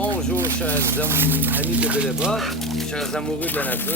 Bonjour, chers amis de Béléba, chers amoureux de la nature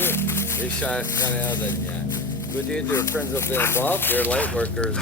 et chers travailleurs de la lumière. Good day, dear friends of Béléba, dear light workers,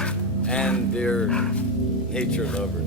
and dear nature lovers.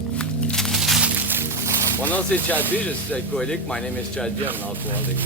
Mon nom c'est Chadby, je suis alcoolique. My name is Chadby, I'm an alcoholic.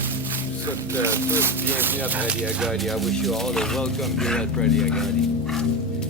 Je souhaite tous bienvenue à Prairie Agadi. I wish you all a welcome here at Prairie Agadi.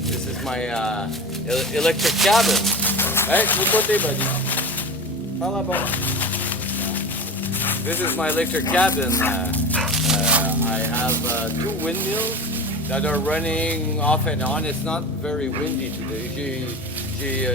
This is my electric cabin. Hey, look what they buddy. Parle là-bas. This is my electric cabin. I have two windmills that are running off and on. It's not very windy today.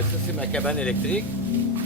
Ça c'est ma cabane électrique.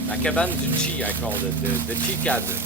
Ma cabane du chi, I call it, the chi cabin.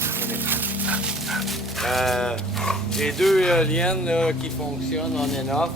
J'ai deux lianes là, qui fonctionnent on and off,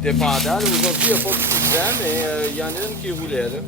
dépendant. Aujourd'hui, il n'y a pas beaucoup de vent, mais il y en a une qui roulait. Là.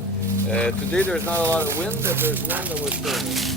Today, there's not a lot of wind, but there's one that was turning.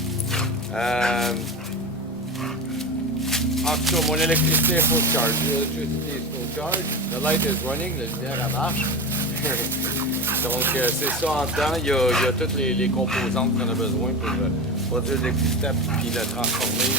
En tout cas, mon électricité est full charge. L'électricité est full charge. The light is running, la lumière elle marche. Donc, c'est ça en dedans. Il y a toutes les composantes qu'on a besoin pour produire de l'électricité puis le transformer,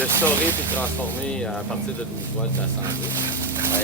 le storer puis le transformer à partir de 12 volts à 100 volts.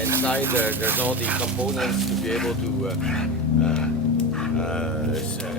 Inside, there's all the components to be able to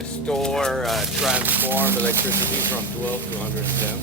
store, transform electricity from 12 to 110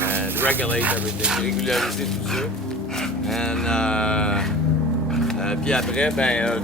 and regulate everything, régulariser tout ça. Puis après,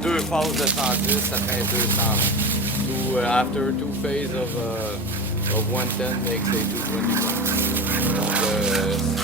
deux phases de 110, ça fait 200. After two phases of 110 makes a 221. Donc,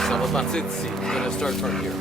ça va partir d'ici. I'm going to start from here.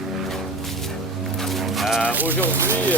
Aujourd'hui,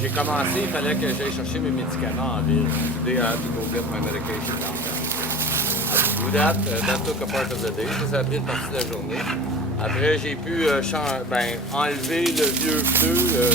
j'ai commencé, il fallait que j'aille chercher mes médicaments en ville. Today I had to go get my medication downtown. I had to do that. That took a part of the day. Ça a pris une partie de la journée. Après, j'ai pu enlever le vieux pneu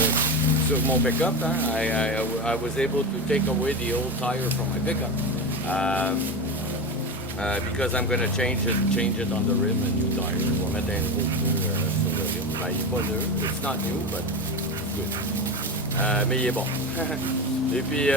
sur mon pick-up. Hein. I was able to take away the old tire from my pickup because I'm going to change it on the rim, a new tire. Je vais mettre un nouveau pneu sur le rim. Il n'est pas neuf. It's not new, but good. Mais il est bon. Et puis,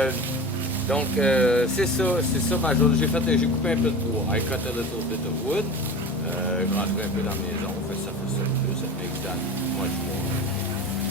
donc, c'est ça ma journée. J'ai coupé un peu de bois. I cut a little bit of wood. Je rentrais un peu dans la maison. Ça fait ça plus. Ça makes that much more.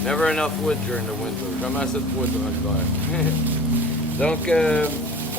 Never enough wood during the winter. Jamais assez de bois durant l'hiver. Donc,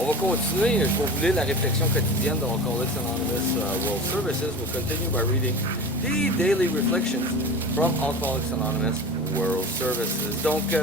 on va continuer. Je vais vous lire la réflexion quotidienne de Alcooliques Anonymes World Services. We'll continue by reading the daily reflections from Alcooliques Anonymous World Services. Donc,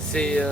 c'est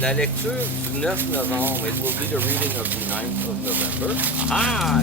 la lecture du 9 novembre. It will be the reading of the 9th of November. Ah!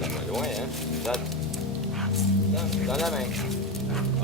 T'as pas loin, hein? Dans la main.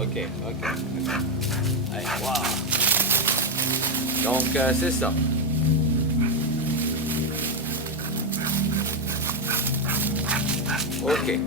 OK. Hey, wow! Donc, c'est ça. OK.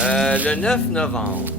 Le 9 novembre,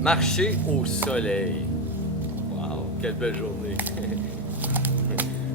marcher au soleil. Wow, quelle belle journée.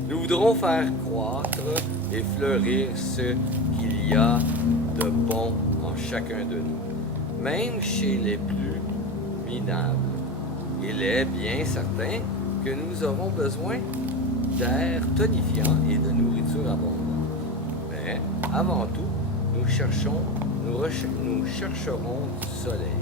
Nous voudrons faire croître et fleurir ce qu'il y a de bon en chacun de nous, même chez les plus minables. Il est bien certain que nous aurons besoin d'air tonifiant et de nourriture abondante. Mais avant tout, nous chercherons du soleil.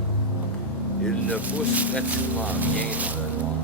Il ne pousse pratiquement rien dans le noir.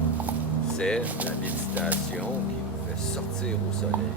C'est la méditation qui nous fait sortir au soleil.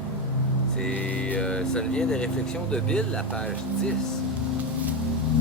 Ça vient des réflexions de Bill, la page 10.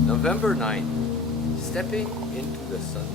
November 9th, stepping into the sun.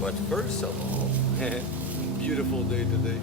But first of all, beautiful day today.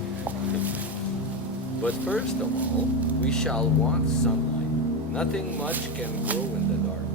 But first of all, we shall want sunlight. Nothing much can grow in the dark.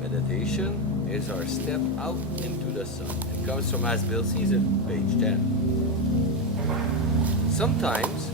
Meditation is our step out into the sun. It comes from As Bill Sees It, page 10. Sometimes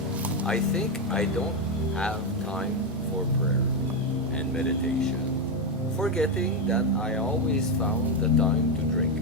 I think I don't have time for prayer and meditation, forgetting that I always found the time to drink.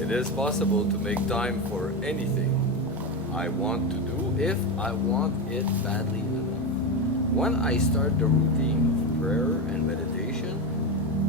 It is possible to make time for anything I want to do if I want it badly enough. When I start the routine of prayer and meditation,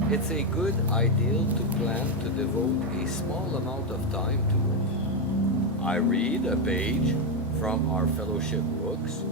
it's a good idea to plan to devote a small amount of time to it. I read a page from our fellowship books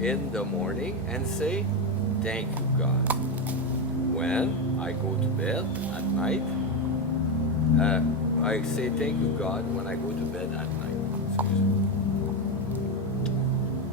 in the morning and say, thank you, God. When I go to bed at night, I say thank you, God, when I go to bed at night. Excuse me.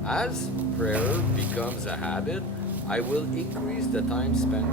As prayer becomes a habit, I will increase the time spent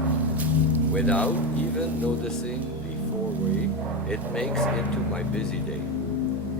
without even noticing the foray it makes into my busy day.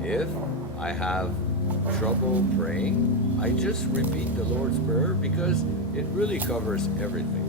If I have trouble praying, I just repeat the Lord's Prayer because it really covers everything.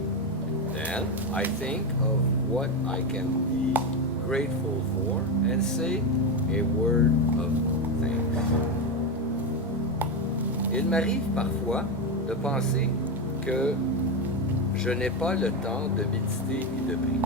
Then I think of what I can be grateful for and say a word of thanks. Il m'arrive parfois de penser que je n'ai pas le temps de méditer et de prier.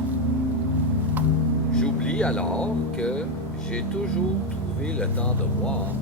J'oublie alors que j'ai toujours trouvé le temps de boire.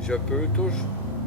Je peux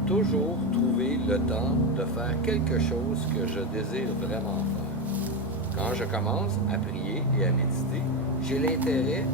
toujours trouver le temps de faire quelque chose que je désire vraiment faire. Quand je commence à prier et à méditer, j'ai l'intérêt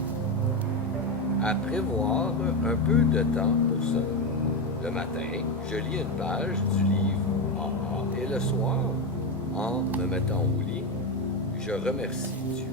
à prévoir un peu de temps pour ça. Le matin, je lis une page du livre AA et le soir, en me mettant au lit, je remercie Dieu.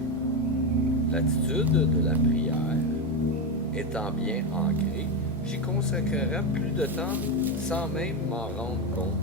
L'attitude de la prière étant bien ancrée, j'y consacrerai plus de temps sans même m'en rendre compte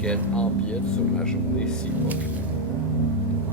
qu'elle empiète sur ma journée si occupée.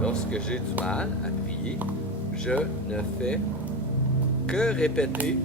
Lorsque j'ai du mal à prier, je ne fais que répéter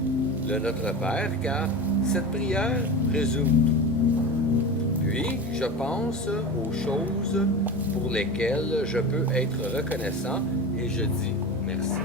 le Notre Père, car cette prière résume tout. Puis, je pense aux choses pour lesquelles je peux être reconnaissant et je dis merci.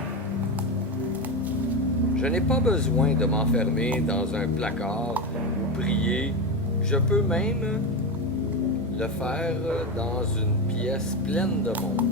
Je n'ai pas besoin de m'enfermer dans un placard ou prier. Je peux même le faire dans une pièce pleine de monde.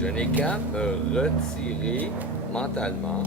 Je n'ai qu'à me retirer mentalement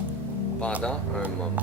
pendant un moment.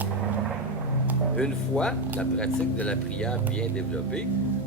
Une fois la pratique de la prière bien développée,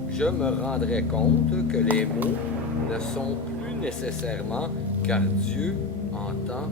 je me rendrai compte que les mots ne sont plus nécessairement car Dieu entend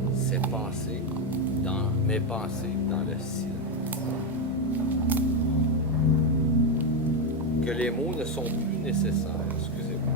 mes pensées dans le silence. Que les mots ne sont plus nécessaires, excusez-moi,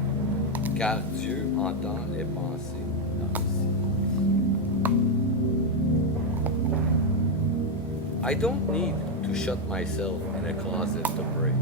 car Dieu entend les pensées dans le silence. I don't need to shut myself in a closet to pray.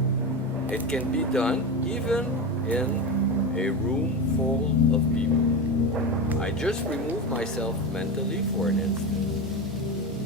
It can be done even in a room full of people. I just remove myself mentally for an instant.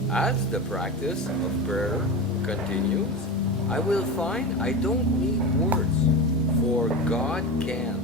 As the practice of prayer continues, I will find I don't need words, for God can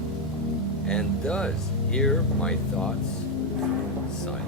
and does hear my thoughts through silence.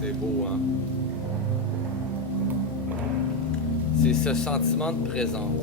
C'est beau, hein? C'est ce sentiment de présence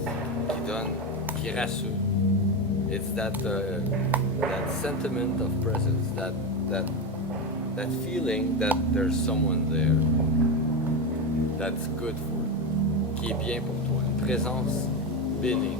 qui rassure. It's that sentiment of presence, that feeling that there's someone there that's good for you, qui est bien pour toi. Une présence bénigne.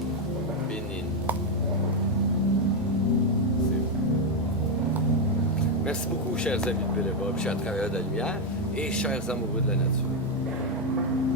Merci beaucoup, chers amis de Bill et Bob, chers travailleurs de la lumière et chers amoureux de la nature.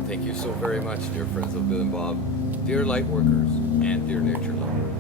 Thank you so very much, dear friends of Bill and Bob, dear light workers, and dear nature lovers.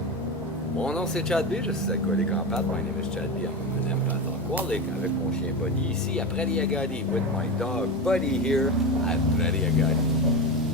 Mon nom c'est Chad B, je suis alcoolique en pâte. My name is Chad B, I'm an empath alcoholic, avec mon chien Buddy ici, à Prairie Agadi, with my dog Buddy here at Prairie Agadi.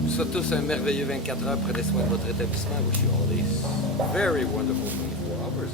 Vous souhaite tous un merveilleux 24 heures, prenez soin de votre établissement. I wish you all a very wonderful 24 hours.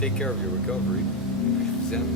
Take care of your recovery. Je vous aime.